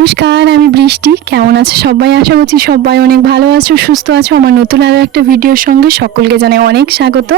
নমস্কার, আমি বৃষ্টি। কেমন আছো সবাই? আশা করছি সবাই অনেক ভালো আছো, সুস্থ আছো। আমার নতুন আরও একটা ভিডিওর সঙ্গে সকলকে জানাই অনেক স্বাগত।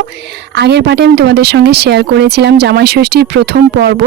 আগের পার্টে আমি তোমাদের সঙ্গে শেয়ার করেছিলাম জামাই ষষ্ঠীর প্রথম পর্ব,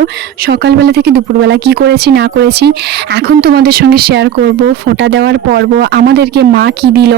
সকালবেলা থেকে দুপুরবেলা কি করেছি না করেছি। এখন তোমাদের সঙ্গে শেয়ার করব ফোঁটা দেওয়ার পর্ব, আমাদেরকে মা কি দিল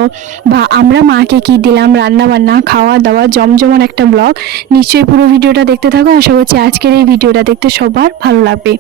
বা আমরা মাকে কি দিলাম, রান্না বান্না, খাওয়া দাওয়া, জমজমার একটা ব্লগ। নিশ্চয়ই পুরো ভিডিওটা দেখতে থাকো। আশা করছি আজকের এই ভিডিওটা দেখতে সবার ভালো লাগবে।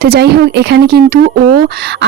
তো যাই হোক, এখানে কিন্তু ও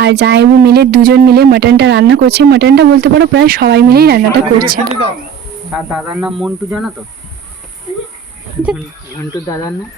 আর জামাইবু মিলে দুজন মিলে মাটনটা রান্না করছে। মাটনটা বলতে পারো প্রায় সবাই মিলেই রান্নাটা করছে। তার দাদার নাম মন্টু, জানো তো? ঝন্টুর দাদার নাম।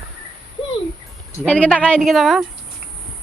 এদিকে তাকা, এদিকে তাকা।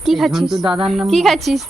কি খাচ্ছিস? ঝন্টুর দাদার নাম কি খাচ্ছিস?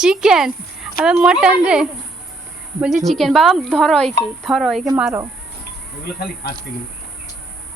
চিকেন। আরে মটন রে, বলছি চিকেন। বাবা ধরো একে মারো। এগুলো খালি খাচ্ছে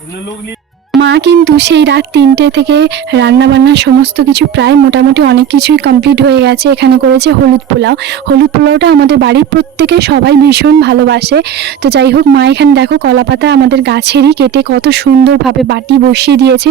এগুলো লোক নিয়ে। মা কিন্তু সেই রাত 3টে থেকে রান্না বান্না সমস্ত কিছু প্রায় মোটামুটি অনেক কিছুই কমপ্লিট হয়ে গেছে। এখানে করেছে হলুদ পোলাও। হলুদ পোলাওটা আমাদের বাড়ির প্রত্যেকে সবাই ভীষণ ভালোবাসে। তো যাই হোক, মা এখানে দেখো কলাপাতা আমাদের গাছেরই কেটে কত সুন্দরভাবে বাটি বসিয়ে দিয়েছে।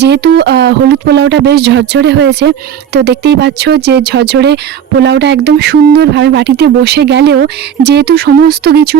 যেহেতু হলুদ পোলাওটা বেশ ঝরঝরে হয়েছে, তো দেখতেই পাচ্ছ যে ঝরঝরে পোলাওটা একদম সুন্দরভাবে বাটিতে বসে গেলেও যেহেতু সমস্ত কিছু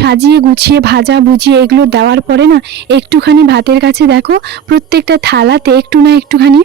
সাজিয়ে গুছিয়ে ভাজা ভুজিয়ে এগুলো দেওয়ার পরে না একটুখানি ভাতের কাছে দেখো প্রত্যেকটা থালাতে একটু না একটুখানি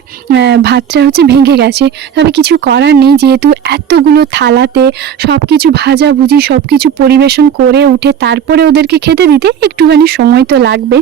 ভাতটা ভেঙে গেছে। তবে কিছু করার নেই, যেহেতু এতগুলো থালাতে সব কিছু ভাজা ভুজি সব কিছু পরিবেশন করে উঠে তারপরে ওদেরকে খেতে দিতে একটুখানি সময় তো লাগবে।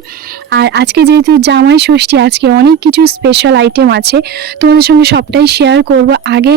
আর আজকে যেহেতু জামাই ষষ্ঠী, আজকে অনেক কিছু স্পেশাল আইটেম আছে, তোমাদের সঙ্গে সবটাই শেয়ার করব। আগে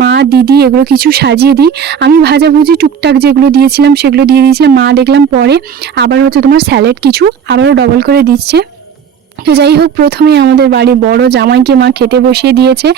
মা দিদি এগুলো কিছু সাজিয়ে দিই। আমি ভাজাভুজি টুকটাক যেগুলো দিয়েছিলাম সেগুলো দিয়ে দিয়েছিলাম। মা দেখলাম পরে আবার তোমার স্যালাড কিছু আবারও ডবল করে দিচ্ছে। তো যাই হোক, প্রথমে আমাদের বাড়ি বড় জামাইকে মা খেতে বসিয়ে দিয়েছে।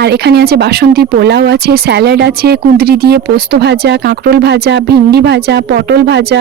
আর এখানে আছে বাসন্তী পোলাও আছে, স্যালাড আছে, কুঁদরি দিয়ে পোস্ত ভাজা, কাঁকরোল ভাজা, ভিন্ডি ভাজা, পটল ভাজা,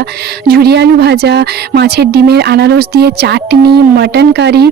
ঝুরি আলু ভাজা, মাছের ডিমের আনারস দিয়ে চাটনি, মাটন কারি।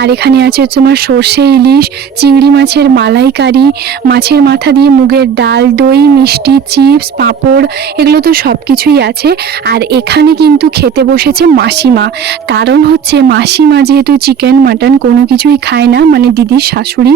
আর এখানে আছে তোমার সর্ষে ইলিশ, চিংড়ি মাছের মালাইকারি, মাছের মাথা দিয়ে মুগের ডাল, দই, মিষ্টি, চিপস, পাঁপড়, এগুলো তো সব কিছুই আছে। আর এখানে কিন্তু খেতে বসেছে মাসিমা। কারণ মাসিমা যেহেতু চিকেন মাটন কোনো কিছুই খায় না, মানে দিদির শাশুড়ি,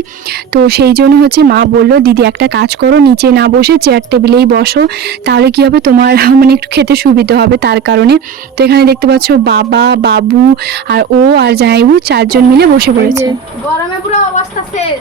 তো সেই জন্য মা বললো দিদি একটা কাজ করো, নিচে না বসে চেয়ার টেবিলেই বসো, তাহলে কি হবে তোমার একটু খেতে সুবিধা হবে, তার কারণে। তো এখানে দেখতে পাচ্ছ বাবা, বাবু আর ও আর জামাইবু 4জন মিলে বসে পড়েছে। গরমে পুরো অবস্থা শেষ,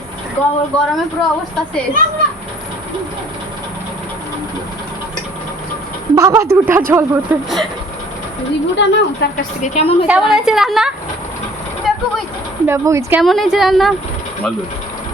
গরমে পুরো অবস্থা শেষ। বাবা দুটা জল বোতল রিভিউটা নাও তার কাছ থেকে। কেমন হয়েছে রান্না? ব্যাপক। কেমন হয়েছে রান্না? ভালো।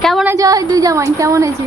কেমন আছে ওই দুই জামাই? কেমন হয়েছে?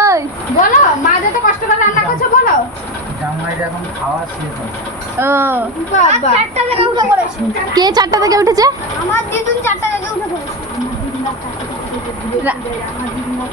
ওই বলো, মা যত কষ্ট করে রান্না করছে বলো। জামাইরা এখন খাওয়া শেষ হয়। ও বাবা, 4টা থেকে উঠে পড়েছে। কে 4টা থেকে উঠেছে? আমার দিদুন 4টা থেকে উঠে পড়েছে।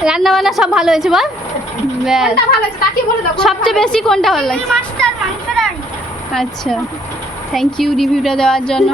রান্না বান্না সব ভালো হয়েছে বল। কোনটা ভালো হয়েছে তাকে বলে দাও, সবচেয়ে বেশি কোনটা ভালো লাগছে? মাস্টার মাংসটা। আচ্ছা, থ্যাংক ইউ রিভিউটা দেওয়ার জন্য।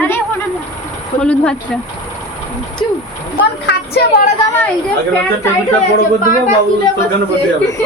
হলুদ ভাতটা কোন খাচ্ছে বড় জামাই? যে প্যান্ট টাইট হয়ে গেছে, পাটা তুলে বসছে।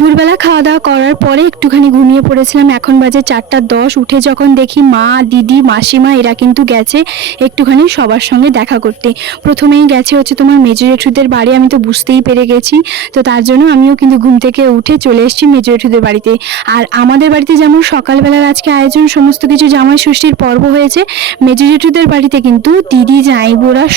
দুপুরবেলা খাওয়া দাওয়া করার পরে একটুখানি ঘুমিয়ে পড়েছিলাম। এখন বাজে 4:10। উঠে যখন দেখি মা, দিদি, মাসিমা এরা কিন্তু গেছে একটুখানি সবার সঙ্গে দেখা করতে। প্রথমেই গেছে তোমার মেজো জেঠুদের বাড়ি। আমি তো বুঝতেই পেরে গেছি, তো তার জন্য আমিও কিন্তু ঘুম থেকে উঠে চলে এসেছি মেজো জেঠুদের বাড়িতে। আর আমাদের বাড়িতে যেমন সকালবেলার আজকে আয়োজন সমস্ত কিছু জামাই ষষ্ঠীর পর্ব হয়েছে, মেজো জেঠুদের বাড়িতে কিন্তু দিদি, জামাইবুরা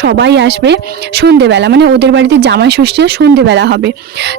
সবাই আসবে সন্ধেবেলা, মানে ওদের বাড়িতে জামাই ষষ্ঠী সন্ধেবেলা হবে।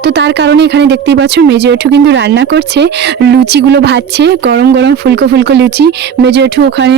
তো তার কারণে এখানে দেখতেই পাচ্ছ মেজো জেঠু কিন্তু রান্না করছে, লুচিগুলো ভাজছে, গরম গরম ফুলকো ফুলকো লুচি। মেজো জেঠু ওখানে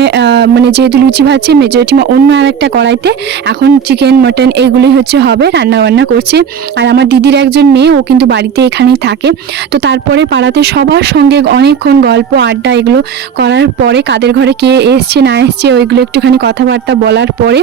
মানে যেহেতু লুচি ভাজছে, মেজো জেঠিমা অন্য আর একটা কড়াইতে এখন চিকেন মাটন এইগুলোই হবে রান্না বান্না করছে। আর আমার দিদির একজন মেয়ে, ও কিন্তু বাড়িতে এখানেই থাকে। তো তারপরে পাড়াতে সবার সঙ্গে অনেকক্ষণ গল্প আড্ডা এগুলো করার পরে কাদের ঘরে কে এসছে না এসছে ওইগুলো একটুখানি কথাবার্তা বলার পরে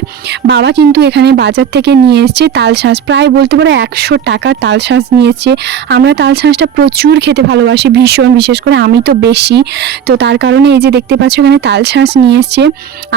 বাবা কিন্তু এখানে বাজার থেকে নিয়ে এসছে তালশাঁস। প্রায় বলতে পারো 100 টাকার তালশাঁস নিয়ে এসছে। আমরা তালশাঁসটা প্রচুর খেতে ভালোবাসি, ভীষণ, বিশেষ করে আমি তো বেশি। তো তার কারণে এই যে দেখতে পাচ্ছ এখানে তালশাঁস নিয়ে এসছে।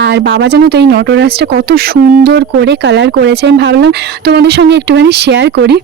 আর বাবা জানো তো এই নটরাজটা কত সুন্দর করে কালার করেছে, আমি ভাবলাম তোমাদের সঙ্গে একটুখানি শেয়ার করি।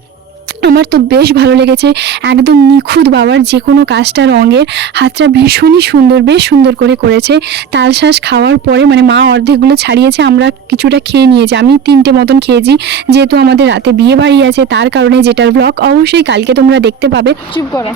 আমার তো বেশ ভালো লেগেছে, একদম নিখুঁত বাবার যে কোনো কাজটা রঙের, হাতটা ভীষণই সুন্দর, বেশ সুন্দর করে করেছে। তালশাঁস খাওয়ার পরে মানে মা অর্ধেকগুলো ছাড়িয়েছে, আমরা কিছুটা খেয়ে নিয়েছি, আমি 3টে মতন খেয়েছি, যেহেতু আমাদের রাতে বিয়ে বাড়ি আছে তার কারণে, যেটার ব্লগ অবশ্যই কালকে তোমরা দেখতে পাবে। চুপ করো।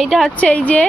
এইটা হচ্ছে এই যে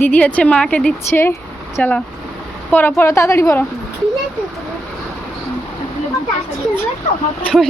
দিদি হচ্ছে মাকে দিচ্ছে, চলো পড়ো পড়ো তাড়াতাড়ি পড়ো।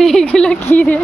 এইগুলো কি রে?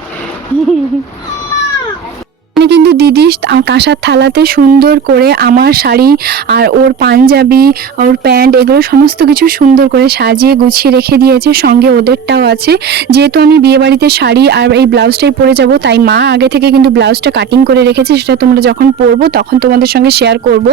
এখানে কিন্তু দিদি কাঁসার থালাতে সুন্দর করে আমার শাড়ি আর ওর পাঞ্জাবি, ওর প্যান্ট, এগুলো সমস্ত কিছু সুন্দর করে সাজিয়ে গুছিয়ে রেখে দিয়েছে, সঙ্গে ওদেরটাও আছে। যেহেতু আমি বিয়েবাড়িতে শাড়ি আর এই ব্লাউজটাই পরে যাব, তাই মা আগে থেকে কিন্তু ব্লাউজটা কাটিং করে রেখেছে, সেটা তোমরা যখন পরবো তখন তোমাদের সঙ্গে শেয়ার করব।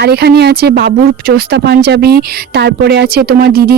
আর এখানে আছে বাবুর চোস্তা পাঞ্জাবি, তারপরে আছে তোমার দিদি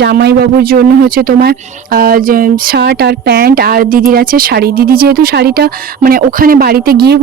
জামাইবাবুর জন্য হচ্ছে তোমার শার্ট আর প্যান্ট, আর দিদির আছে শাড়ি। দিদি যেহেতু শাড়িটা মানে ওখানে বাড়িতে গিয়ে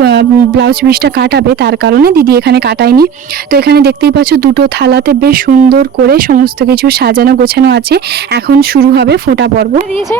ব্লাউজ পিসটা কাটাবে, তার কারণে দিদি এখানে কাটায়নি। তো এখানে দেখতেই পাচ্ছ দুটো থালাতে বেশ সুন্দর করে সমস্ত কিছু সাজানো গোছানো আছে। এখন শুরু হবে ফোঁটা পর্ব। দিয়েছে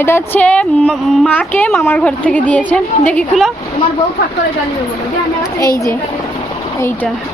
এটা হচ্ছে মাকে মামার ঘর থেকে দিয়েছে, দেখি খুলো। এই যে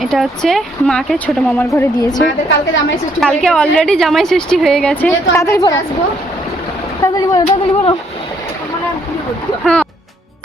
এটা হচ্ছে মাকে ছোট মামার ঘরে দিয়েছে। কালকে অলরেডি জামাই ষষ্ঠী হয়ে গেছে। তাড়াতাড়ি বলো। হ্যাঁ,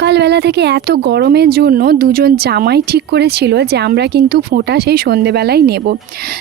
সকালবেলা থেকে এত গরমের জন্য দুজন জামাই ঠিক করেছিল যে আমরা কিন্তু ফোঁটা সেই সন্ধেবেলায় নেব।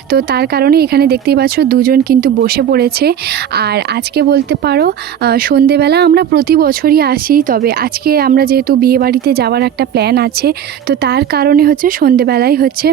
তো তার কারণে এখানে দেখতেই পাচ্ছ দুজন কিন্তু বসে পড়েছে। আর আজকে বলতে পারো সন্ধেবেলা আমরা প্রতি বছরই আসি, তবে আজকে আমরা যেহেতু বিয়েবাড়িতে যাওয়ার একটা প্ল্যান আছে, তো তার কারণে হচ্ছে সন্ধেবেলায় হচ্ছে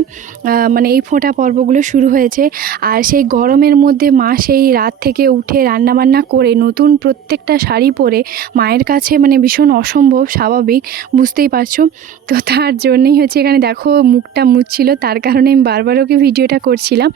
মানে এই ফোঁটা পর্বগুলো শুরু হয়েছে। আর সেই গরমের মধ্যে মা সেই রাত থেকে উঠে রান্নাবান্না করে নতুন প্রত্যেকটা শাড়ি পরে মায়ের কাছে মানে ভীষণ অসম্ভব, স্বাভাবিক, বুঝতেই পারছো। তো তার জন্যই হচ্ছে এখানে দেখো মুখটা মুছছিল, তার কারণে আমি বারবার ওকে ভিডিওটা করছিলাম।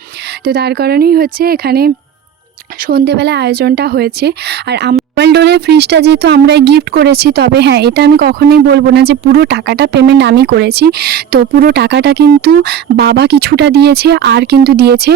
তো তার কারণেই হচ্ছে এখানে সন্ধেবেলা আয়োজনটা হয়েছে। আর ডোরের ফ্রিজটা যেহেতু আমরাই গিফট করেছি, তবে হ্যাঁ এটা আমি কখনোই বলবো না যে পুরো টাকাটা পেমেন্ট আমি করেছি। তো পুরো টাকাটা কিন্তু বাবা কিছুটা দিয়েছে, আর কিন্তু দিয়েছে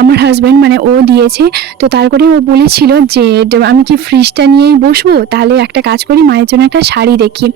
আমার হাজব্যান্ড, মানে ও দিয়েছে। তো তারপরে ও বলেছিল যে আমি কি ফ্রিজটা নিয়েই বসবো, তাহলে একটা কাজ করি, মায়ের জন্য একটা শাড়ি দেখি।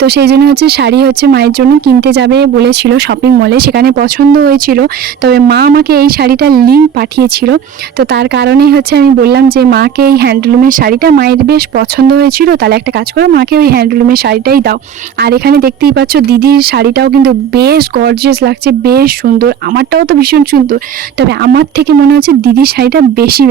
তো সেই জন্য হচ্ছে শাড়ি হচ্ছে মায়ের জন্য কিনতে যাবে বলেছিল শপিং মলে, সেখানে পছন্দ হয়েছিল। তবে মা আমাকে এই শাড়িটার লিঙ্ক পাঠিয়েছিল, তো তার কারণেই হচ্ছে আমি বললাম যে মাকে এই হ্যান্ডলুমের শাড়িটা মায়ের বেশ পছন্দ হয়েছিল, তাহলে একটা কাজ করো মাকে ওই হ্যান্ডলুমের শাড়িটাই দাও। আর এখানে দেখতেই পাচ্ছ দিদির শাড়িটাও কিন্তু বেশ গর্জিয়াস লাগছে, বেশ সুন্দর। আমারটাও তো ভীষণ সুন্দর, তবে আমার থেকে মনে হচ্ছে দিদির শাড়িটা বেশি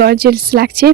গর্জিয়াস লাগছে।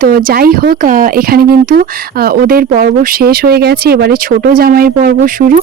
তো যাই হোক, এখানে কিন্তু ওদের পর্ব শেষ হয়ে গেছে, এবারে ছোট জামাইয়ের পর্ব শুরু।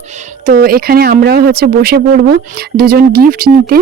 তো এখানে আমরাও হচ্ছে বসে পড়বো দুজন গিফট নিতে।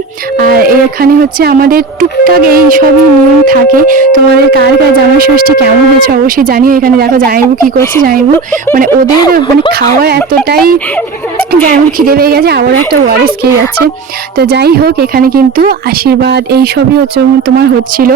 আর এখানে হচ্ছে আমাদের টুকটাক এই সবই নিয়ম থাকে। তোমাদের কার জামাই ষষ্ঠী কেমন হয়েছে অবশ্যই জানিও। এখানে দেখো জামাইবু কি করছে, জামাইবু মানে ওদের মানে খাওয়া এতটাই, জামাইবুর খিদে পেয়ে গেছে, আবার একটা ওয়ারেস খেয়ে যাচ্ছে। তো যাই হোক, এখানে কিন্তু আশীর্বাদ এই সবই হচ্ছে তোমার হচ্ছিল।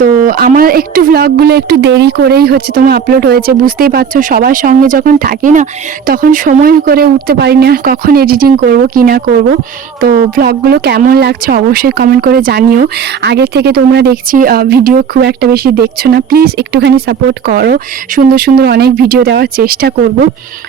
তো আমার একটু ভ্লগগুলো একটু দেরি করেই হচ্ছে তোমার আপলোড হয়েছে, বুঝতেই পারছো সবার সঙ্গে যখন থাকি না তখন সময় করে উঠতে পারি না কখন এডিটিং করব কি না করব। তো ভ্লগগুলো কেমন লাগছে অবশ্যই কমেন্ট করে জানিও। আগের থেকে তোমরা দেখছি ভিডিও খুব একটা বেশি দেখছো না, প্লিজ একটুখানি সাপোর্ট করো, সুন্দর অনেক ভিডিও দেওয়ার চেষ্টা করব।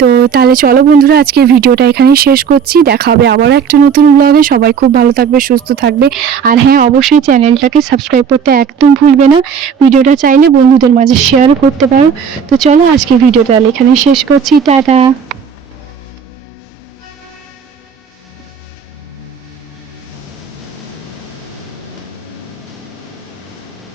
তো তাহলে চলো বন্ধুরা, আজকের ভিডিওটা এখানেই শেষ করছি, দেখা হবে আবার একটা নতুন ব্লগে। সবাই খুব ভালো থাকবে, সুস্থ থাকবে। আর হ্যাঁ, অবশ্যই চ্যানেলটাকে সাবস্ক্রাইব করতে একদম ভুলবে না। ভিডিওটা চাইলে বন্ধুদের মাঝে শেয়ারও করতে পারো। তো চলো আজকের ভিডিওটা এখানেই শেষ করছি, টাটা।